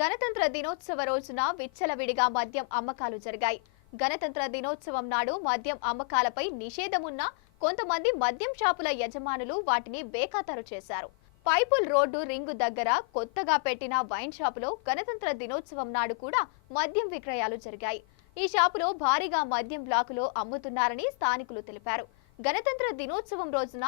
గణతంత్ర దినోత్సవ రోజున విచ్చలవిడిగా మద్యం అమ్మకాలు జరిగాయి. గణతంత్ర దినోత్సవం నాడు మద్యం అమ్మకాలపై నిషేధమున్న కొంతమంది మద్యం షాపుల యజమానులు వాటిని బేఖాతరు చేశారు. పైపుల్ రోడ్డు రింగు దగ్గర కొత్తగా పెట్టిన వైన్ షాపులో గణతంత్ర దినోత్సవం నాడు కూడా మద్యం విక్రయాలు జరిగాయి. ఈ షాపులో భారీగా మద్యం బ్లాకులో అమ్ముతున్నారని స్థానికులు తెలిపారు. గణతంత్ర దినోత్సవం రోజున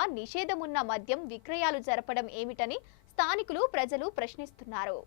నిషేధమున్న మద్యం విక్రయాలు జరపడం ఏమిటని స్థానికులు ప్రజలు ప్రశ్నిస్తున్నారు.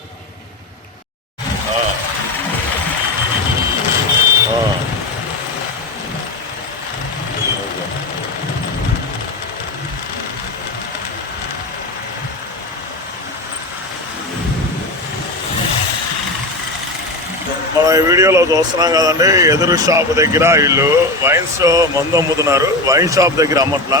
మనం ఈ వీడియోలో చూస్తున్నాం కదండి, ఎదురు షాప్ దగ్గర వీళ్ళు వైన్స్ మందు అమ్ముతున్నారు. వైన్ షాప్ దగ్గర అమ్మట్లా,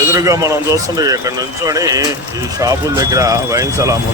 ఎదురుగా మనం చూస్తుంటే ఇక్కడ నుంచొని ఈ షాపుల దగ్గర వైన్స్ అలా